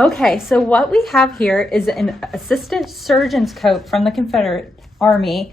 Okay, so what we have here is an assistant surgeon's coat from the Confederate Army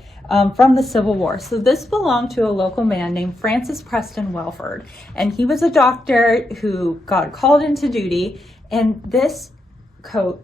from the Civil War. So this belonged to a local man named Francis Preston Welford, and he was a doctor who got called into duty, and this coat,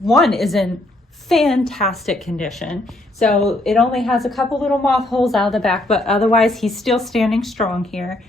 one, is in fantastic condition. So it only has a couple little moth holes out of the back, but otherwise he's still standing strong here.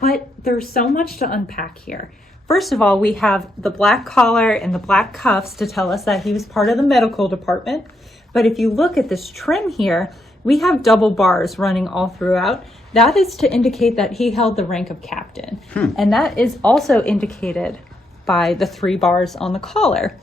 But there's so much to unpack here. First of all, we have the black collar and the black cuffs to tell us that he was part of the medical department. But if you look at this trim here, we have double bars running all throughout. That is to indicate that he held the rank of captain. And that is also indicated by the 3 bars on the collar.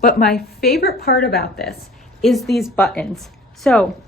But my favorite part about this is these buttons. So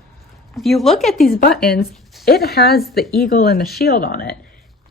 if you look at these buttons, it has the eagle and the shield on it.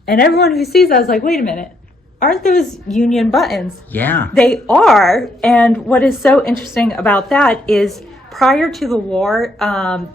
And everyone who sees that is like, wait a minute. Aren't those Union buttons? Yeah. They are. And what is so interesting about that is prior to the war,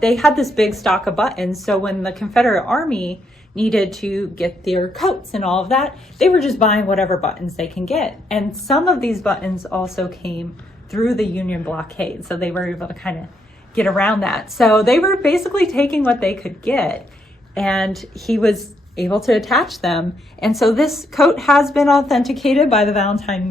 they had this big stock of buttons. So when the Confederate Army needed to get their coats and all of that, they were just buying whatever buttons they can get. And some of these buttons also came through the Union blockade. So they were able to kind of get around that. So they were basically taking what they could get. And he was able to attach them. And so this coat has been authenticated by the Valentine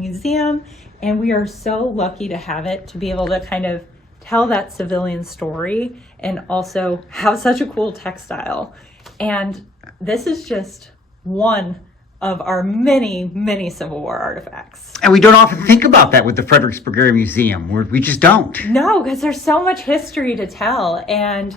Museum, and we are so lucky to have it to be able to kind of tell that civilian story and also have such a cool textile. And this is just one of our many, many Civil War artifacts. And we don't often think about that with the Fredericksburg Area Museum. We just don't. No, because there's so much history to tell. And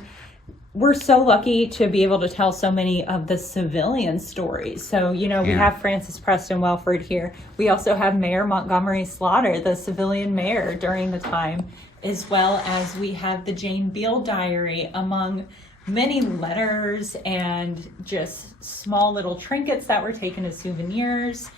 we're so lucky to be able to tell so many of the civilian stories. So, we have Francis Preston Welford here. We also have Mayor Montgomery Slaughter, the civilian mayor during the time, as well as we have the Jane Beale diary, among many letters and just small little trinkets that were taken as souvenirs.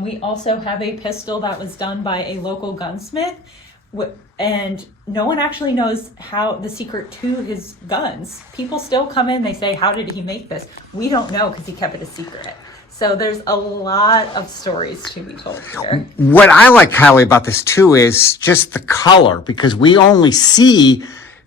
We also have a pistol that was done by a local gunsmith, and no one actually knows how the secret to his guns. People still come in, they say, how did he make this? We don't know because he kept it a secret. So there's a lot of stories to be told here. What I like, Kylie, about this too is just the color, because we only see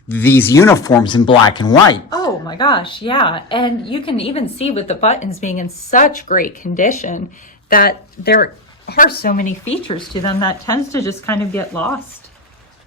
these uniforms in black and white. Oh my gosh, yeah. And you can even see with the buttons being in such great condition that there are so many features to them that tends to just kind of get lost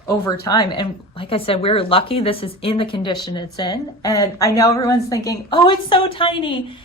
over time. And like I said, we're lucky this is in the condition it's in. And I know everyone's thinking, oh, it's so tiny.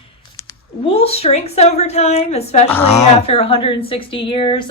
Wool shrinks over time, especially after 160 years.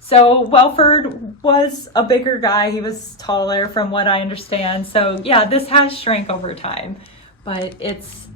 So Welford was a bigger guy. He was taller from what I understand. So yeah, this has shrank over time, but it's,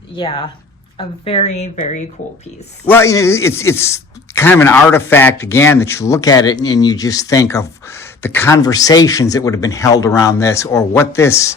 a very, very cool piece. Well, it's kind of an artifact, again, that you look at it and you just think of the conversations that would have been held around this, or what this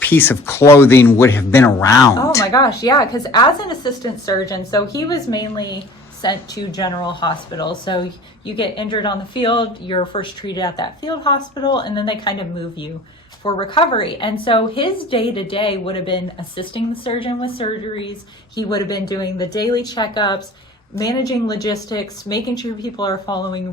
piece of clothing would have been around. Oh my gosh, yeah, because as an assistant surgeon, so he was mainly sent to general hospitals. So you get injured on the field, you're first treated at that field hospital, and then they kind of move you for recovery. And so his day-to-day would have been assisting the surgeon with surgeries. He would have been doing the daily checkups, managing logistics, making sure people are following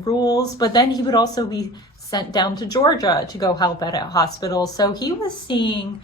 rules, but then he would also be sent down to Georgia to go help at a hospital. So he was seeing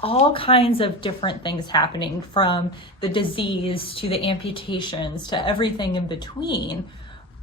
all kinds of different things happening, from the disease to the amputations to everything in between,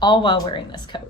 all while wearing this coat.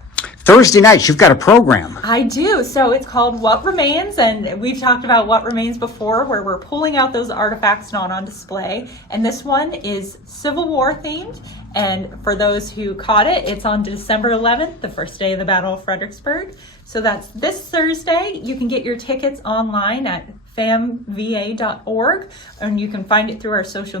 Thursday nights, you've got a program. I do. So it's called What Remains, and we've talked about What Remains before, where we're pulling out those artifacts not on display. And this one is Civil War themed. And for those who caught it, it's on December 11th, the first day of the Battle of Fredericksburg. So that's this Thursday. You can get your tickets online at famva.org, and you can find it through our social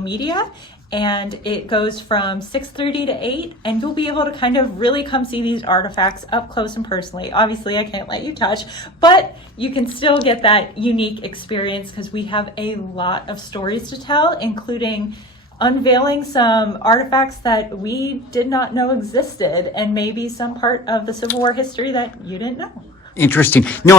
media. And it goes from 6:30 to 8, and you'll be able to kind of really come see these artifacts up close and personally. Obviously, I can't let you touch, but you can still get that unique experience because we have a lot of stories to tell, including unveiling some artifacts that we did not know existed, and maybe some part of the Civil War history that you didn't know. Interesting. No,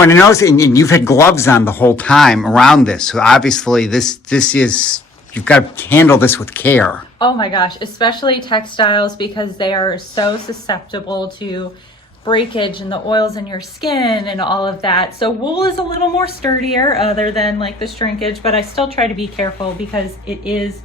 and I noticed, and you've had gloves on the whole time around this, so obviously this is... You've got to handle this with care. Oh my gosh, especially textiles, because they are so susceptible to breakage and the oils in your skin and all of that. So wool is a little more sturdier other than like the shrinkage, but I still try to be careful because it is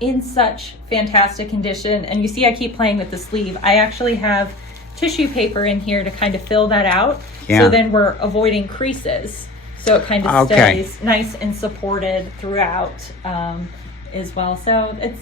in such fantastic condition. And you see I keep playing with the sleeve. I actually have tissue paper in here to kind of fill that out. Yeah. So then we're avoiding creases. So it kind of stays nice and supported throughout as well. So it's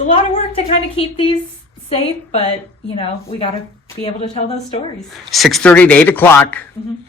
a lot of work to kind of keep these safe, but you know, we got to be able to tell those stories. 6:30 to 8 o'clock,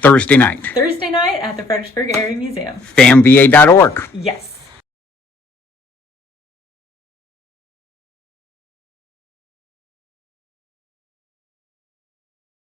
Thursday night. Thursday night at the Fredericksburg Area Museum. famva.org. Yes.